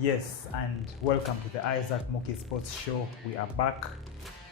Yes, and welcome to the Isaac Moki Sports Show. We are back.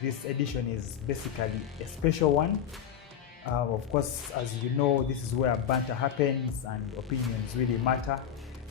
This edition is basically a special one. Of course, as you know, this is where banter happens and opinions really matter.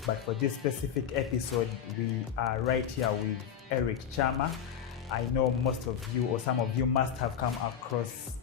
But for this specific episode, we are right here with Eric Kyama. I know most of you or some of you must have come across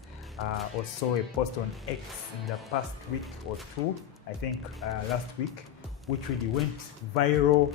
or saw a post on X in the past week or two, I think last week, which really went viral.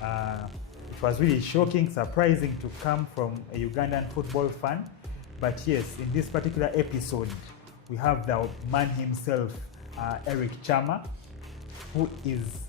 It was really shocking, surprising to come from a Ugandan football fan. But yes, in this particular episode, we have the man himself, Eric Kyama, who is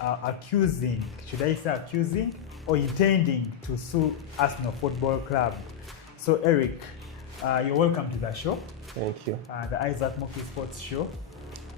accusing, should I say accusing, or intending to sue Arsenal Football Club. So Eric, you're welcome to the show. Thank you. The Isaac Moki Sports Show.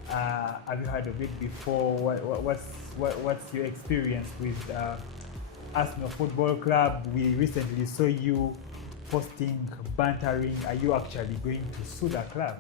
Have you heard of it before? What's your experience with Arsenal Football Club? We recently saw you posting, bantering. Are you actually going to sue the club?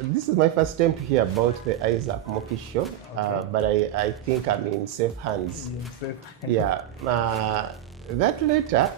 This is my first time to hear about the Isaac Moki Show, okay. But I think I'm in safe hands. Yeah. That letter,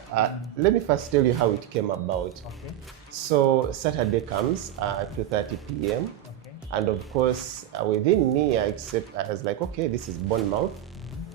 let me first tell you how it came about. Okay. So Saturday comes at 2:30 p.m. Okay. And of course, within me, I was like, okay, this is Bournemouth.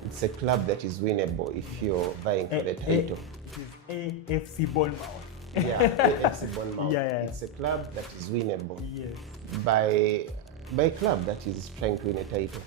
It's a club that is winnable if you're vying for the title. AFC Bournemouth. Yeah, AFC Bournemouth. Yeah. It's a club that is winnable. Yes. By a club that is trying to win a title.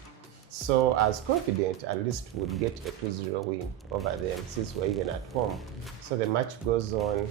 So I was confident at least would get a 2-0 win over them since we're even at home. So the match goes on,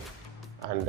and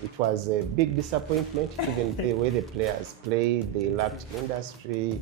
it was a big disappointment. Even the way the players played, they lacked industry,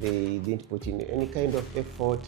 they didn't put in any kind of effort.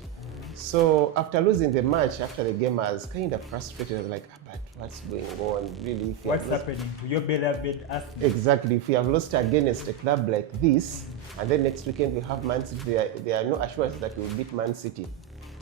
So after losing the match, after the game, I was kind of frustrated. I was like, but what's going on? Really? What's happening to your beloved Arsenal? Exactly. If we have lost against a club like this, and then next weekend we have Man City, there are no assurance that we will beat Man City.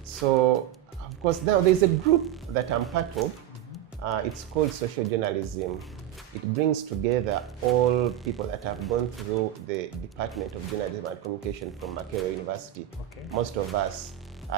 So, of course, now there's a group that I'm part of. It's called Social Journalism. It brings together all people that have gone through the Department of Journalism and Communication from Makerere University. Okay. Most of us.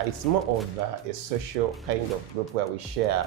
It's more of a social kind of group where we share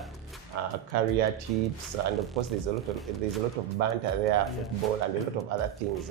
career tips, and of course there's a lot of banter there, football, and a lot of other things.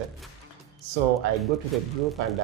So I go to the group and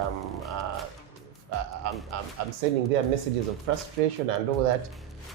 I'm sending their messages of frustration and all that.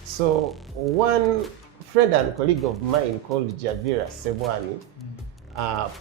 So one friend and colleague of mine called Javira Sebwani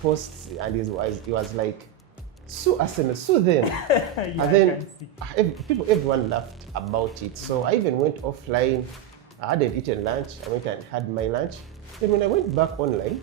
posts, and he was like, sue Arsenal, sue them. And then everyone laughed about it. So I even went offline. I hadn't eaten lunch. I went and had my lunch. Then when I went back online,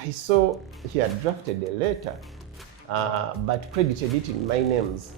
I saw he had drafted a letter, but credited it in my names.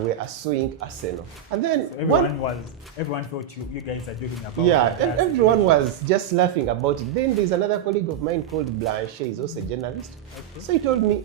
We are suing Arsenal. And then so everyone thought you guys are joking about it. Yeah, everyone was just laughing about it. Then there's another colleague of mine called Blanche. He's also a journalist. Okay. So he told me,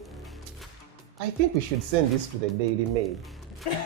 I think we should send this to the Daily Mail.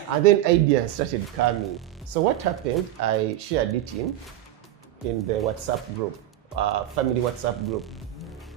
And then ideas started coming. So what happened, I shared it in the WhatsApp group, family WhatsApp group.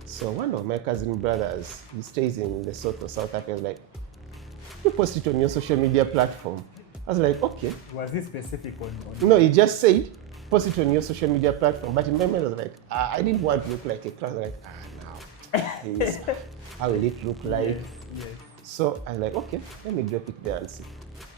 So one of my cousin brothers, he stays in the South of South Africa, was like, you post it on your social media platform. I was like, okay. Was this specific on? No, he just said, post it on your social media platform. But in my mind, I was like, I didn't want to look like a clown. I was like, now, please, how will it look like? Yes. So I was like, okay, let me drop it there and see.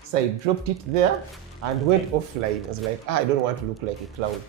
So I dropped it there and went offline. I was like, I don't want to look like a clown.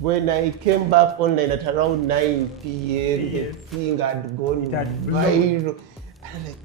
When I came back online at around 9 p.m., the thing had gone viral. And like,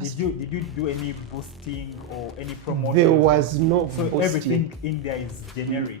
did you do any boosting or any promotion? There was no so boosting. Everything in there is generic.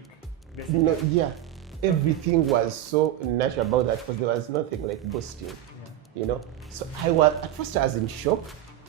No, yeah, everything was so natural about that because there was nothing like boosting. You know, so at first I was in shock.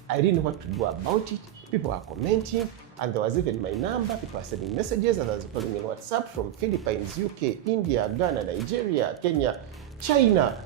I didn't know what to do about it. People were commenting, and there was even my number. People were sending messages, and I was calling in WhatsApp from Philippines, UK, India, Ghana, Nigeria, Kenya, China.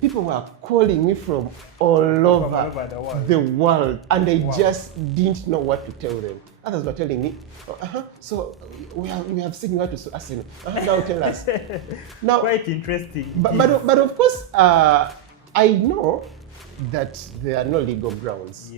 People were calling me from all over the world, and I just didn't know what to tell them. Others were telling me, so we have seen you to sue Arsenal. Now tell us. Now, quite interesting. But of course, I know that there are no legal grounds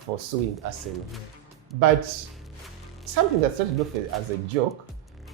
for suing Arsenal. Yes. But something that started off as a joke,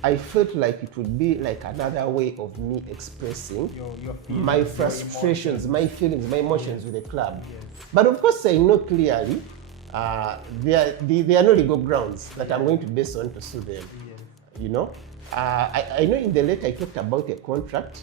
I felt like it would be like another way of me expressing your feelings, my frustrations, my feelings, my emotions with the club. Yes. But of course, I know clearly there are no legal grounds that I'm going to base on to sue them. Yes. You know, I know in the letter I talked about a contract.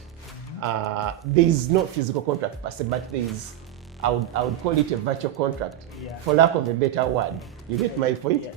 There is no physical contract per se, but there is, I would call it a virtual contract, for lack of a better word. You get my point? Yeah.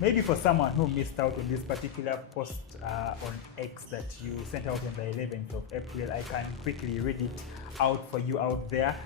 Maybe for someone who missed out on this particular post on X that you sent out on the 11th of April, I can quickly read it out for you out there.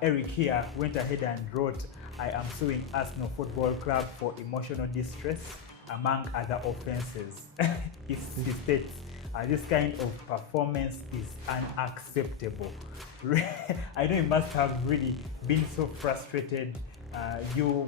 Eric here went ahead and wrote, "I am suing Arsenal Football Club for emotional distress, among other offenses." He states, this kind of performance is unacceptable. I know you must have really been so frustrated. You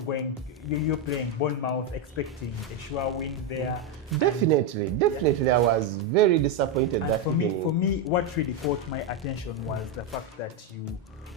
playing Bournemouth, expecting a sure win there. Definitely, I was very disappointed and that for me, what really caught my attention was the fact that you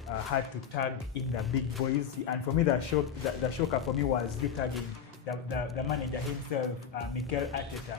had to tag in the big boys. And for me, the shocker for me was you tagging the manager himself, Mikel Arteta.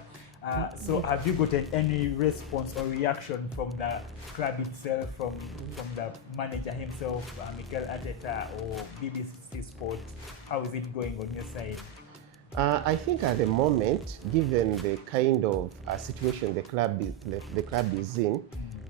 So have you gotten any response or reaction from the club itself, from the manager himself, Mikel Arteta, or BBC Sport? How is it going on your side? I think at the moment, given the kind of situation the club is in,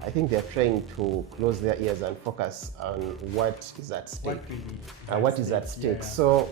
I think they're trying to close their ears and focus on what is at stake. What is at stake. Yeah. So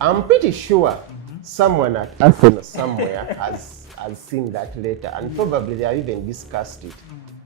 I'm pretty sure someone at Arsenal somewhere has seen that letter, and probably they have even discussed it.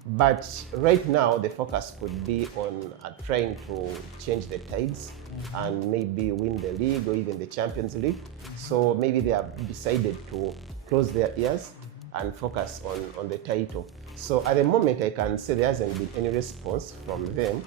But right now the focus could be on trying to change the tides and maybe win the league or even the Champions League. So maybe they have decided to close their ears and focus on the title. So at the moment I can say there hasn't been any response from them.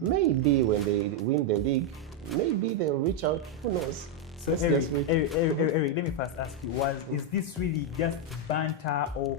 Maybe when they win the league, maybe they'll reach out, who knows. So Eric, let me first ask you, is this really just banter, or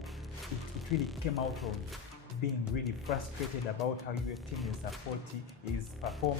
it really came out of being really frustrated about how your team is performing,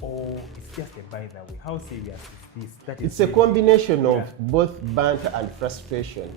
or it's just a by the way? How serious is this? It's a combination of both banter and frustration.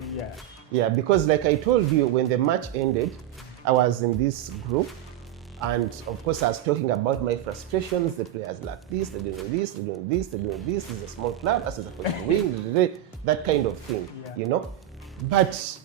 Yeah, because like I told you, when the match ended, I was in this group, and of course I was talking about my frustrations. The players like this, they're doing this, they're doing this, they're doing this. This is a small club, that's supposed to win, that kind of thing, you know. But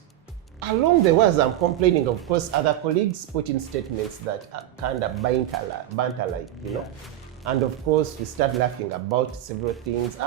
along the way, as I'm complaining, of course, other colleagues put in statements that are kind of banter-like, you know. And of course, we start laughing about several things.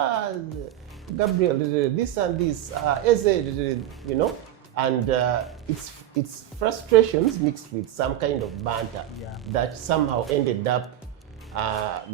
Gabriel, this and this, Eze, you know. And it's frustrations mixed with some kind of banter that somehow ended up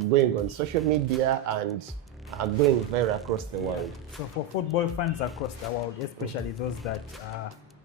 going on social media and going viral across the world. So for football fans across the world, especially those that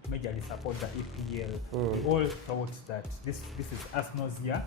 majorly support the EPL, we all thought that this is Arsenal's year.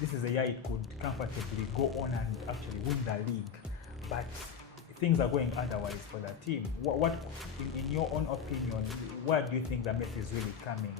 This is a year it could comfortably go on and actually win the league. But things are going otherwise for the team. What in your own opinion, where do you think the mess is really coming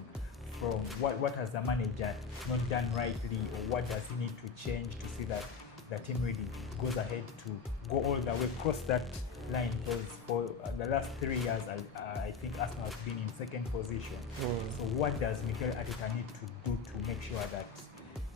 from? What has the manager not done rightly, or what does he need to change to see that the team really goes ahead to go all the way across that line? Because for the last 3 years, I think Arsenal has been in second position. So what does Mikel Arteta need to do to make sure that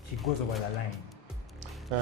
he goes over the line?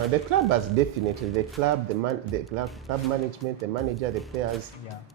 The club has definitely, the club management, the manager, the players,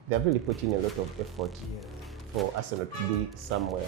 they have really put in a lot of effort for Arsenal to be somewhere.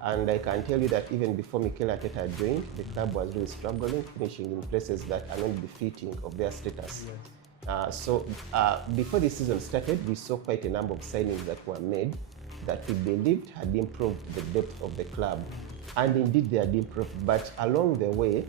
And I can tell you that even before Mikel Arteta joined, the club was really struggling, finishing in places that are not befitting of their status. So before the season started, we saw quite a number of signings that were made that we believed had improved the depth of the club. And indeed they had improved, but along the way,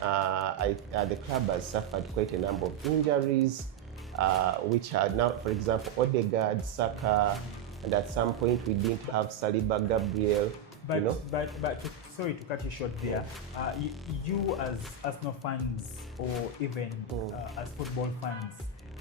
the club has suffered quite a number of injuries, which are now, for example, Odegaard, Saka, and at some point we didn't have Saliba, Gabriel. But sorry to cut you short there. You as Arsenal fans, or even as football fans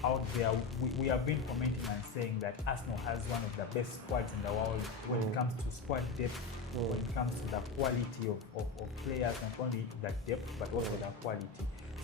out there, we have been commenting and saying that Arsenal has one of the best squads in the world when it comes to squad depth, when it comes to the quality of players, not only the depth but also the quality.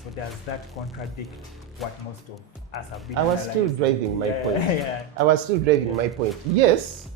So does that contradict what most of us have been I was still analyzing? driving my point. Yeah. I was still driving my point. Yes,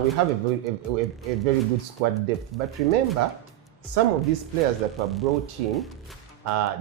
we have a very good squad depth, but remember, some of these players that were brought in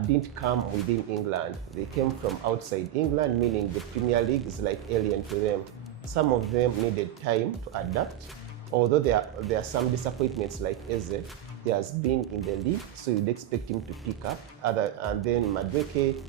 didn't come within England. They came from outside England, meaning the Premier League is like alien to them. Some of them needed time to adapt, although there are some disappointments like Eze. He has been in the league, so you'd expect him to pick up. And then Madueke.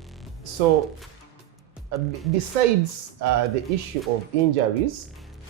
So besides the issue of injuries,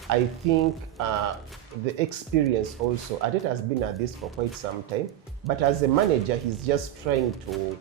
I think the experience also, Arteta has been at this for quite some time, but as a manager, he's just trying to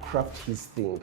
craft his thing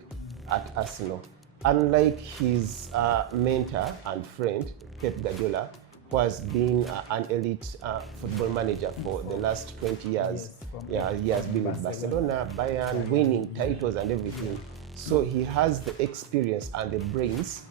at Arsenal. Unlike his mentor and friend, Pep Guardiola, who has been an elite football manager for the last 20 years. Yes, he has been with Barcelona, Bayern, winning titles and everything. So he has the experience and the brains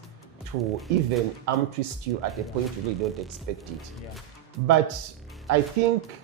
to even arm twist you at a point you really don't expect it. Yeah. But I think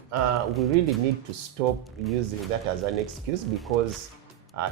we really need to stop using that as an excuse, because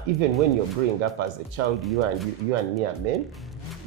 even when you're growing up as a child, you and me are men,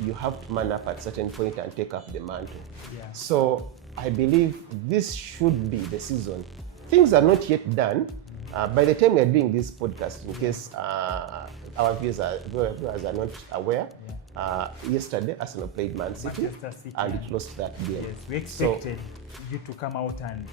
you have to man up at a certain point and take up the mantle. Yeah. So I believe this should be the season. Things are not yet done. By the time we are doing this podcast, in case our viewers are not aware, yesterday Arsenal played Man City, and it lost that game. Yes, we expected you to come out and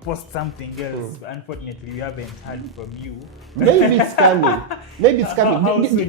post something else. Unfortunately, we haven't heard from you. Maybe it's coming. Maybe it's coming.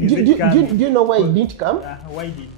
Do you know why it didn't come? Why did?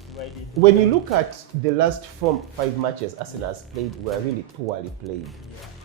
When you look at the last 5 matches Arsenal has played, were really poorly played.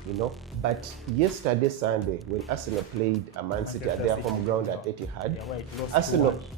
Yeah. But yesterday Sunday, when Arsenal played Man City at their home ground at Etihad,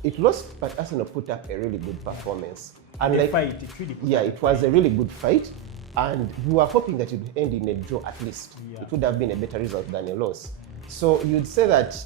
it lost, but Arsenal put up a really good performance. And it was a really good fight. And we were hoping that it would end in a draw at least. Yeah. It would have been a better result than a loss. So you'd say that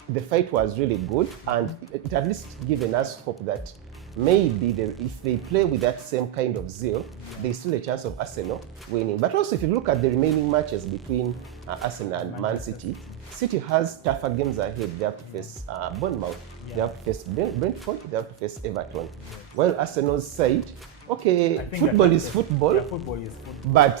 the fight was really good, and it at least given us hope that maybe if they play with that same kind of zeal, there's still a chance of Arsenal winning. But also, if you look at the remaining matches between Arsenal and Man City, City has tougher games ahead. They have to face Bournemouth, they have to face Brentford, they have to face Everton. While Arsenal's side, football is football. Yeah, football is football. But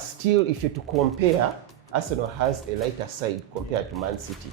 still, if you're to compare, Arsenal has a lighter side compared to Man City,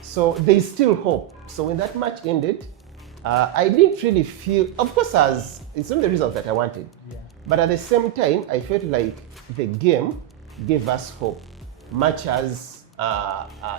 So there's still hope. So when that match ended, I didn't really feel, of course, it's not the result that I wanted. Yeah. But at the same time, I felt like the game gave us hope, much as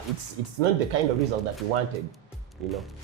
it's not the kind of result that we wanted,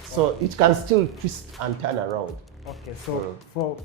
So it can still twist and turn around. Okay, so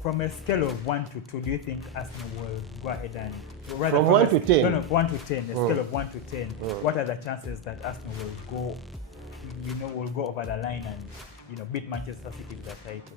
from a scale of 1 to 2, do you think Arsenal will go ahead and from 1 to 10? No, 1 to 10. A scale of 1 to 10. What are the chances that Arsenal will go over the line and beat Manchester City with the title?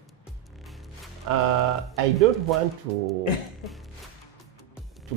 I don't want to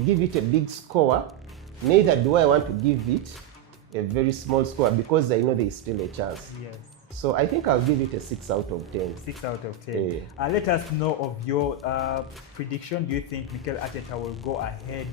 give it a big score. Neither do I want to give it a very small score, because I know there is still a chance. Yes. So I think I'll give it a 6 out of 10. 6 out of 10. Let us know of your prediction. Do you think Mikel Arteta will go ahead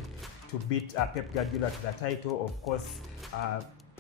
to beat Pep Guardiola to the title? Of course,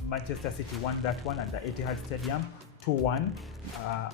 Manchester City won that one at the Etihad Stadium, 2-1,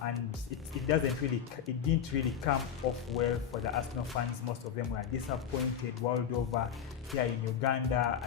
and it didn't really come off well for the Arsenal fans. Most of them were disappointed world over. Here in Uganda,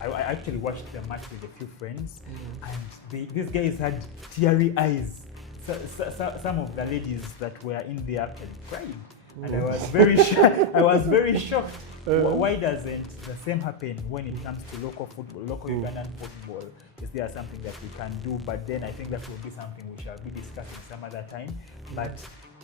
I actually watched the match with a few friends, and these guys had teary eyes. Some of the ladies that were in there actually cried, and I was very shocked. Why doesn't the same happen when it comes to local football, local Ugandan football? Is there something that we can do? But then I think that will be something we shall be discussing some other time. But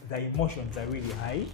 the emotions are really high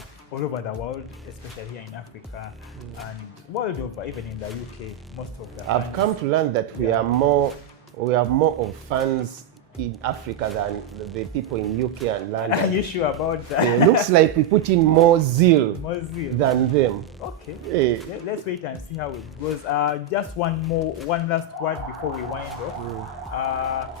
all over the world, especially here in Africa and world over, even in the UK. Most of the I've come to learn that we are more of fans in Africa than the people in UK and London. Are you sure about that? It looks like we put in more zeal than them. Okay. Let's wait and see how it goes. Just one last word before we wind up.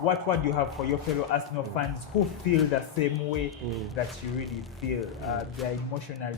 What word do you have for your fellow Arsenal fans who feel the same way that you really feel? They are emotionally,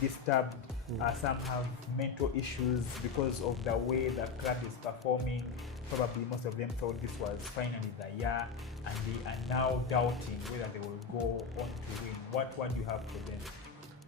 disturbed Some have mental issues because of the way the club is performing. Probably most of them thought this was finally the year, and they are now doubting whether they will go on to win. What word do you have for them?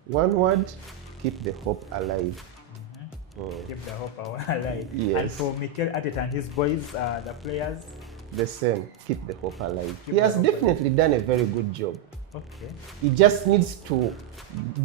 One word: keep the hope alive. Keep the hope alive. Yes. And for Mikel Arteta and his boys, the players? The same. Keep the hope alive. Keep He has the hope definitely done a very good job. Okay. He just needs to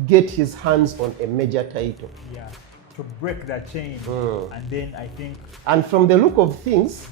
get his hands on a major title. Yeah. To break that chain. And then I think... And from the look of things,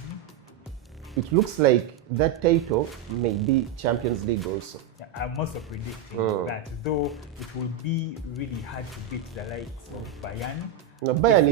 it looks like that title may be Champions League also. Yeah, I'm also predicting that, though it will be really hard to beat the likes of Bayern. No, Bayern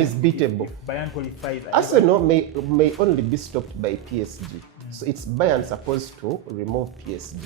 is beatable. If Bayern qualifies... Arsenal may only be stopped by PSG. So it's Bayern supposed to remove PSG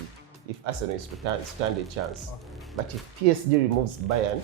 if Arsenal is to stand a chance. Okay. But if PSG removes Bayern,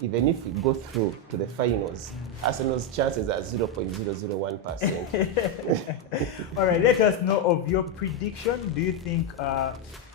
even if we go through to the finals, Arsenal's chances are 0.001%. All right, let us know of your prediction. Do you think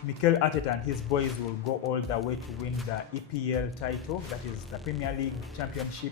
Mikel Arteta and his boys will go all the way to win the EPL title, that is the Premier League Championship,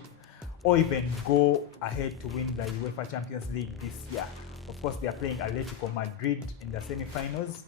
or even go ahead to win the UEFA Champions League this year? Of course, they are playing Atletico Madrid in the semi-finals,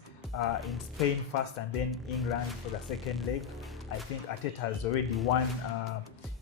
in Spain first and then England for the second leg. I think Arteta has already won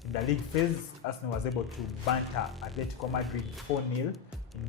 in the league phase. Arsenal was able to banter Atletico Madrid 4-0,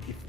if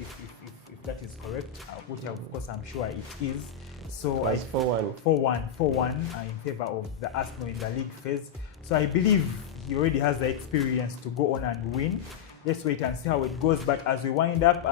that is correct, which of course I'm sure it is. So It's 4-1 in favor of the Arsenal in the league phase. So I believe he already has the experience to go on and win. Let's wait and see how it goes. But as we wind up,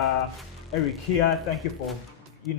Eric here, thank you for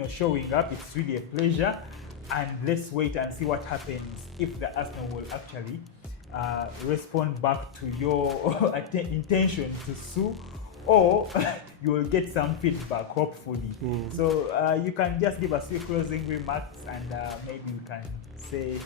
showing up. It's really a pleasure. And let's wait and see what happens if the Arsenal will actually respond back to your intention to sue, or you will get some feedback, hopefully. So you can just give us your closing remarks, and maybe we can say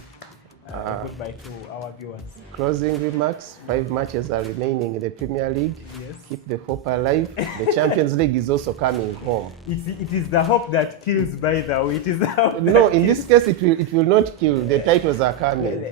goodbye to our viewers. Closing remarks: 5 matches are remaining in the Premier League. Yes. Keep the hope alive. The Champions League is also coming home. It is the hope that kills, by the way. It is the hope. No, in this case, it will not kill. The titles are coming.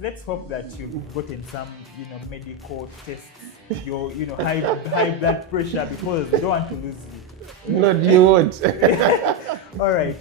Let's hope that you've gotten some medical tests. Your high blood pressure, because you don't want to lose it. No, you won't. All right.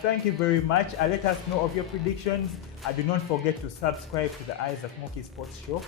Thank you very much. Let us know of your predictions. Do not forget to subscribe to the Isaac Moki Sports Show.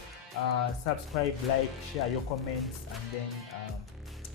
Subscribe, like, share your comments, and then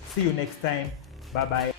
see you next time. Bye-bye.